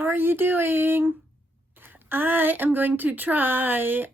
How are you doing? I am going to try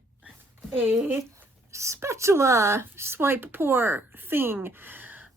a spatula swipe pour thing.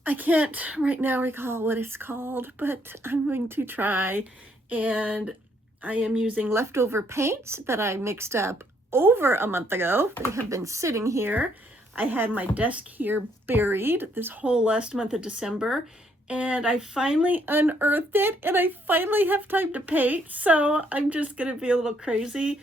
I can't right now recall what it's called, but I'm going to try. And I am using leftover paints that I mixed up over a month ago. They have been sitting here. I had my desk here buried this whole last month of December, and I finally unearthed it, and I finally have time to paint. So I'm just gonna be a little crazy,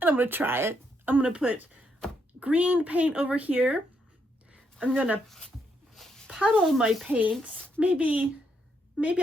and I'm gonna try it. I'm gonna put green paint over here. I'm gonna puddle my paints. Maybe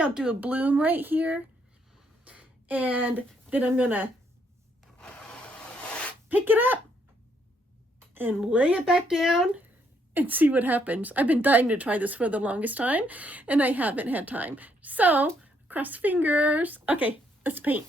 I'll do a bloom right here. And then I'm gonna pick it up and lay it back down and see what happens. I've been dying to try this for the longest time, and I haven't had time. So, cross fingers. Okay, let's paint.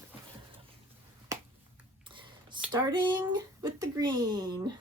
Starting with the green.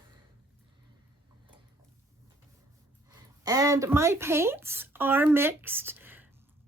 And my paints are mixed.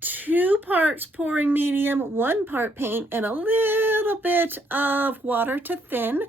2 parts pouring medium, 1 part paint, and a little bit of water to thin.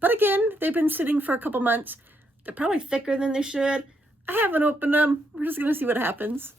But again, they've been sitting for a couple months. They're probably thicker than they should. I haven't opened them. We're just gonna see what happens.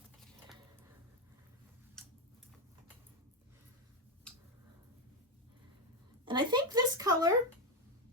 And I think this color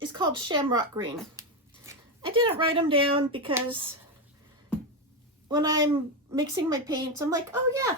is called Shamrock Green. I didn't write them down because when I'm mixing my paints, I'm like, oh yeah,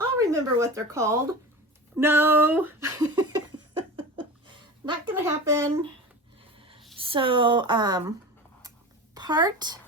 I'll remember what they're called. No, not gonna happen. So, part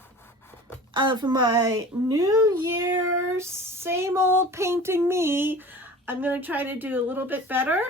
of my New Year's same old painting me, I'm gonna try to do a little bit better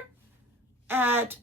at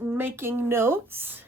making notes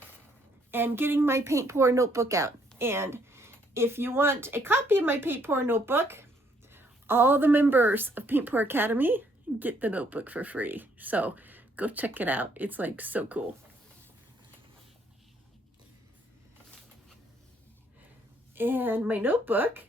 and getting my paint pour notebook out. And if you want a copy of my paint pour notebook, all the members of Paint Pour Academy get the notebook for free. So go check it out. It's like so cool. And my notebook,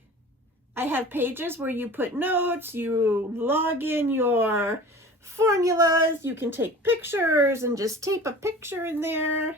I have pages where you put notes, you log in your formulas, you can take pictures and just tape a picture in there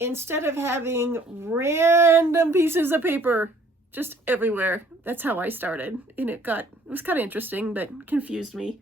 instead of having random pieces of paper just everywhere. That's how I started, and it was kind of interesting, but confused me,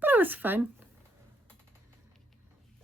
but it was fun.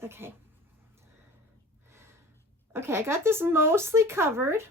Okay, I got this mostly covered.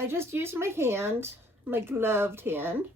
I just used my hand, my gloved hand.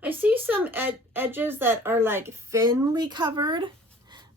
I see some edges that are like thinly covered,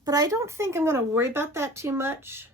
but I don't think I'm gonna worry about that too much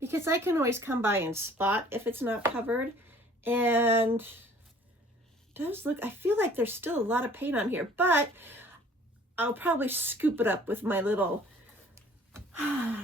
because I can always come by and spot if it's not covered. And it does look, I feel like there's still a lot of paint on here, but I'll probably scoop it up with my little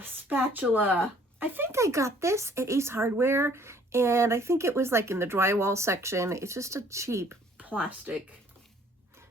spatula. I think I got this at Ace Hardware, and I think it was like in the drywall section. It's just a cheap plastic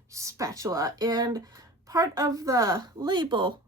spatula, and part of the label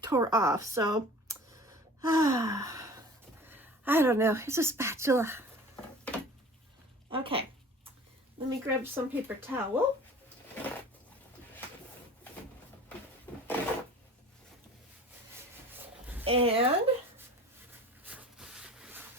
tore off. So, I don't know. It's a spatula. Okay, let me grab some paper towel. And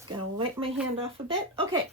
gonna wipe my hand off a bit. Okay,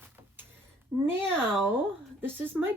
now this is my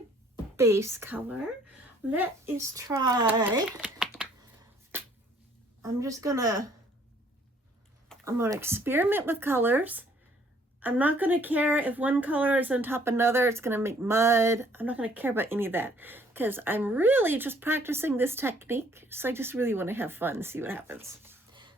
base color. Let us try. I'm gonna experiment with colors. I'm not gonna care if one color is on top of another. It's gonna make mud. I'm not gonna care about any of that because I'm really just practicing this technique. So I just really want to have fun and see what happens.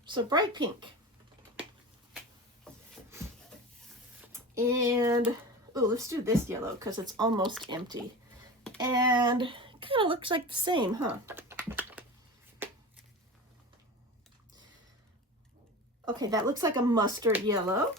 So bright pink. And, oh, let's do this yellow because it's almost empty. And it kind of looks like the same, huh? Okay, that looks like a mustard yellow.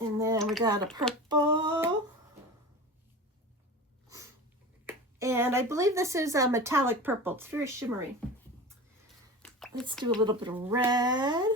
And then we got a purple. And I believe this is a metallic purple. It's very shimmery. Let's do a little bit of red.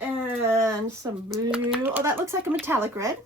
And some blue. Oh, that looks like a metallic red.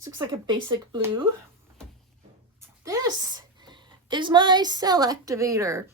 This looks like a basic blue. This is my cell activator.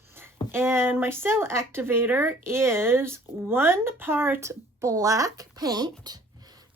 And my cell activator is 1 part black paint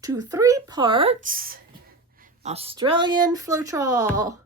to 3 parts Australian Floetrol.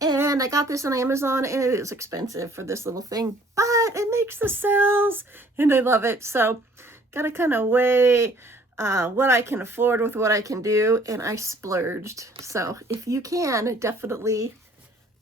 And I got this on Amazon, and it is expensive for this little thing, but it makes the cells, and I love it. So gotta kind of weigh what I can afford with what I can do, and I splurged. So if you can, definitely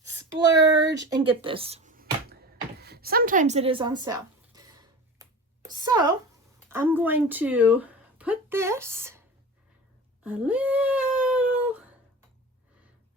splurge and get this. Sometimes it is on sale. So I'm going to put this a little,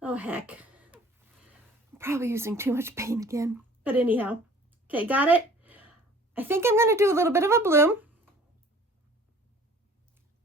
oh heck, I'm probably using too much paint again, but anyhow. Okay, got it. I think I'm going to do a little bit of a bloom.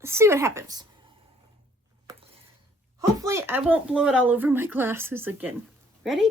Let's see what happens. Hopefully I won't blow it all over my glasses again. Ready?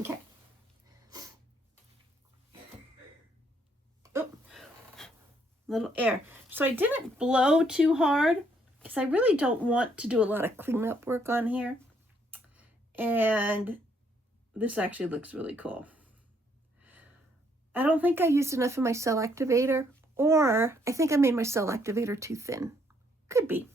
Okay. Oop. Little air. So I didn't blow too hard because I really don't want to do a lot of cleanup work on here. And this actually looks really cool. I don't think I used enough of my cell activator, or I think I made my cell activator too thin. Could be.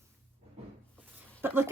But look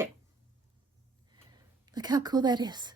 how cool that is.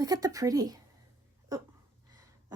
Look at the pretty. Oh,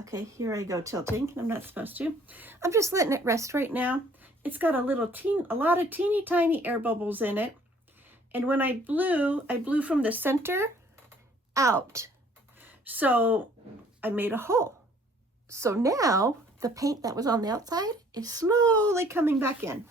okay, here I go tilting. I'm not supposed to. I'm just letting it rest right now. It's got a lot of teeny tiny air bubbles in it. And when I blew from the center out. So I made a hole. So now the paint that was on the outside is slowly coming back in.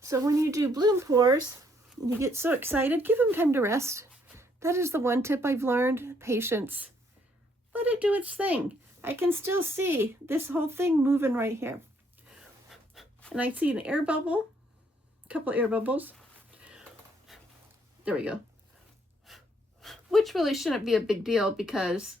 So when you do bloom pours and you get so excited, give them time to rest. That is the one tip I've learned, patience. Let it do its thing. I can still see this whole thing moving right here. And I see an air bubble, a couple air bubbles. There we go. Which really shouldn't be a big deal because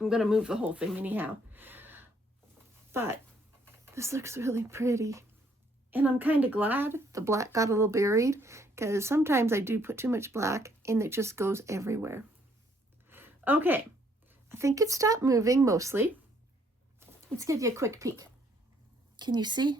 I'm going to move the whole thing anyhow. But this looks really pretty. And I'm kind of glad the black got a little buried because sometimes I do put too much black and it just goes everywhere. Okay, I think it stopped moving mostly. Let's give you a quick peek. Can you see?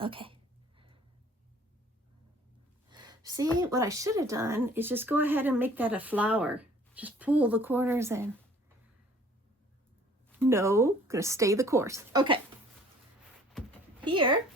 Okay. See, what I should have done is just go ahead and make that a flower. Just pull the corners in. No, gonna stay the course. Okay. Here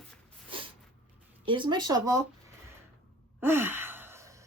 is my shovel.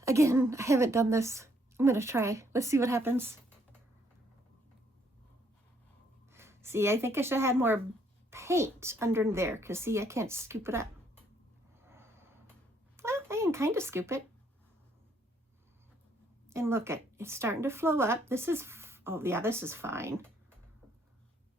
Again, I haven't done this. I'm gonna try. Let's see what happens. See, I think I should have had more paint under there because see, I can't scoop it up. Well, I can kind of scoop it. And look, it's starting to flow up. This is, oh yeah, this is fine.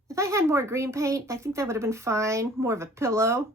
If I had more green paint, I think that would have been fine. More of a pillow.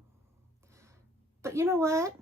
But you know what?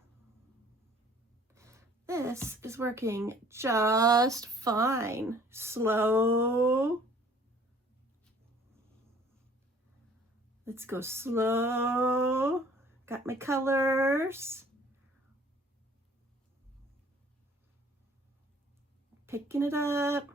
This is working just fine. Slow. Let's go slow. Got my colors. Picking it up.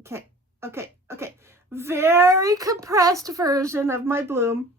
Okay, okay, okay. Very compressed version of my bloom.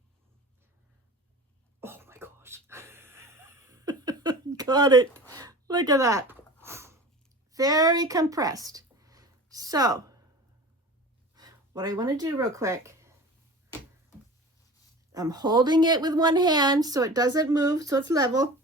Oh my gosh. Got it. Look at that. Very compressed. So, what I want to do real quick, I'm holding it with one hand so it doesn't move, so it's level.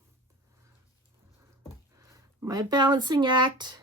My balancing act.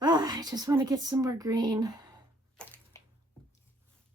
I just want to get some more green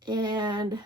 and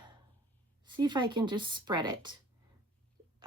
see if I can just spread it.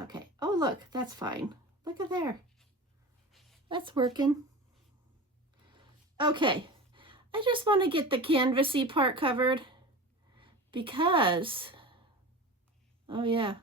Okay. Oh, look, that's fine. Look at there. That's working. Okay. I just want to get the canvasy part covered because, oh yeah,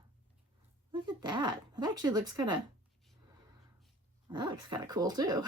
look at that. It actually looks kind of, That looks kind of cool too.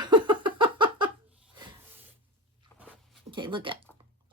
Okay,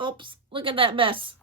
oops, look at that mess.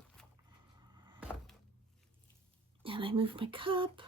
And I move my cup.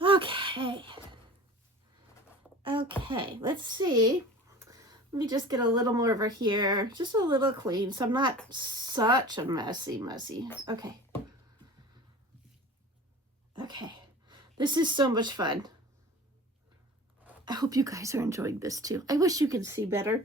Okay. Okay, let's see. Let me just get a little more over here. Just a little clean, so I'm not such a messy. Okay. Okay. This is so much fun. I hope you guys are enjoying this too. I wish you could see better.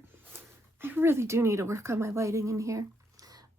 I really do need to work on my lighting in here.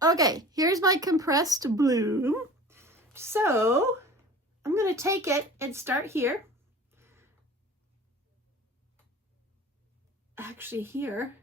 Okay, here's my compressed bloom. So I'm going to take it and start here. Actually here.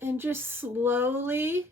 And just slowly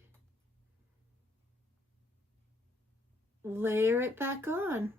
layer it back on.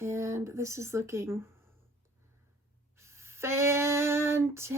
And this is looking fantastic.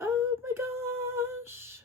Oh my gosh.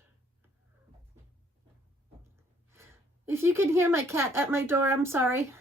If you can hear my cat at my door, I'm sorry.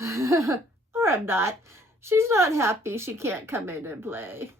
Or I'm not. She's not happy she can't come in and play.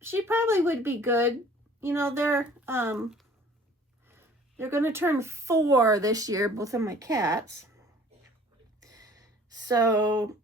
She probably would be good. You know, they're going to turn 4 this year, both of my cats. So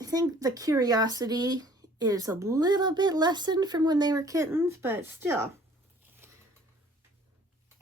I think the curiosity is a little bit lessened from when they were kittens, but still,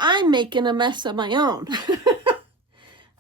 I'm making a mess of my own.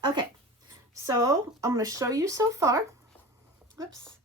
Okay, so I'm going to show you so far. Whoops.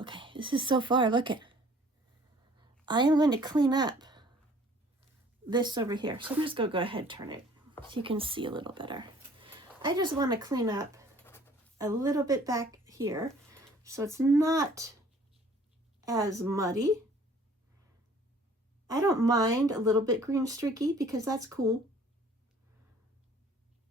Okay, this is so far. Look at. I am going to clean up this over here. So I'm just going to go ahead and turn it so you can see a little better. I just want to clean up a little bit back here so it's not as muddy. I don't mind a little bit green streaky because that's cool.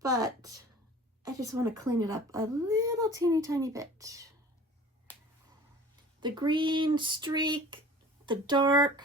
But I just want to clean it up a little teeny tiny bit. The green streak, the dark,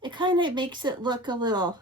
it kind of makes it look a little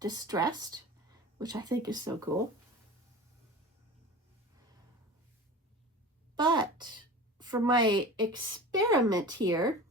distressed, which I think is so cool. But for my experiment here,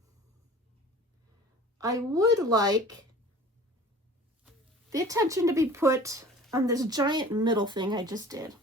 I would like the attention to be put on this giant middle thing I just did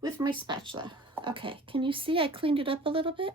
with my spatula. Okay, can you see I cleaned it up a little bit?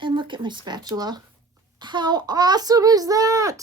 And look at my spatula. How awesome is that?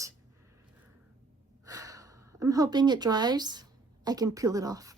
I'm hoping it dries. I can peel it off.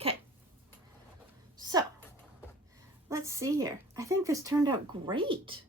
Okay. So, let's see here. I think this turned out great.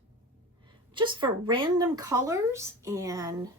Just for random colors and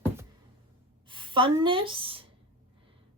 funness.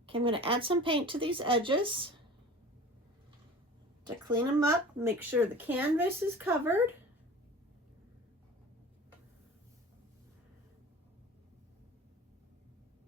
Okay, I'm going to add some paint to these edges to clean them up, make sure the canvas is covered.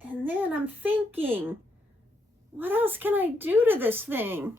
And then I'm thinking, what else can I do to this thing?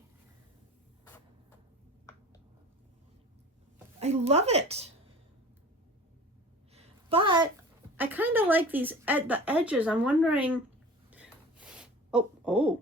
I love it. But I kind of like these at the edges. I'm wondering, oh.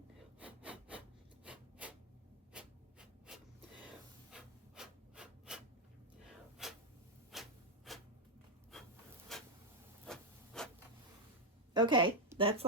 Okay, that's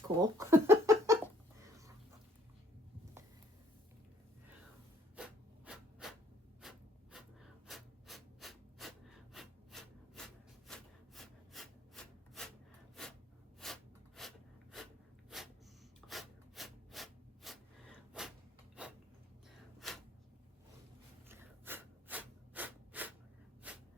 cool.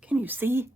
Can you see?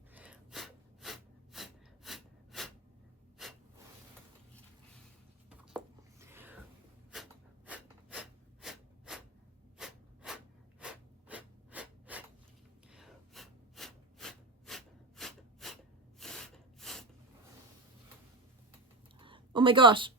Oh my gosh,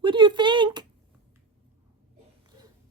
what do you think?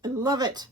I love it.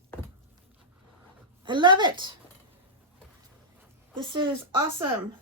I love it. This is awesome.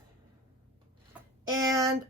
And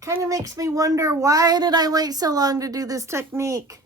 kind of makes me wonder, why did I wait so long to do this technique?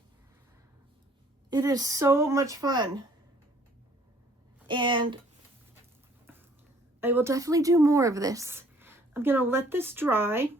It is so much fun. And I will definitely do more of this. I'm gonna let this dry.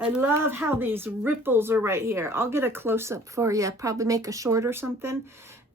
I love how these ripples are right here. I'll get a close-up for you, probably make a short or something.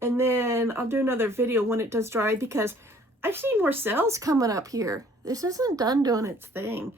And then I'll do another video when it does dry, because I see more cells coming up here. This isn't done doing its thing.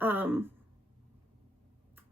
We're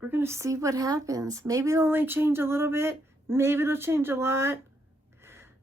gonna see what happens. Maybe it'll only change a little bit. Maybe it'll change a lot.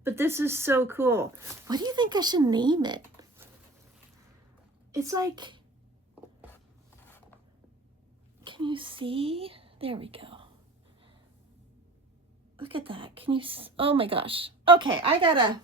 But this is so cool. What do you think I should name it? It's like, can you see? There we go. Look at that. Can you, oh my gosh. Okay, I gotta,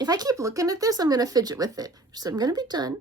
if I keep looking at this, I'm gonna fidget with it. So I'm gonna be done.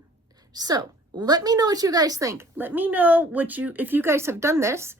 So let me know what you guys think. Let me know what if you guys have done this.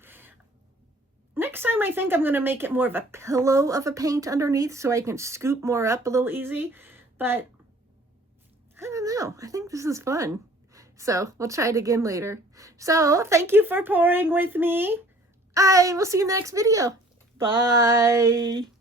Next time, I think I'm gonna make it more of a pillow of a paint underneath so I can scoop more up a little easy. But I don't know. I think this is fun. So we'll try it again later. So thank you for pouring with me. I will see you in the next video. Bye.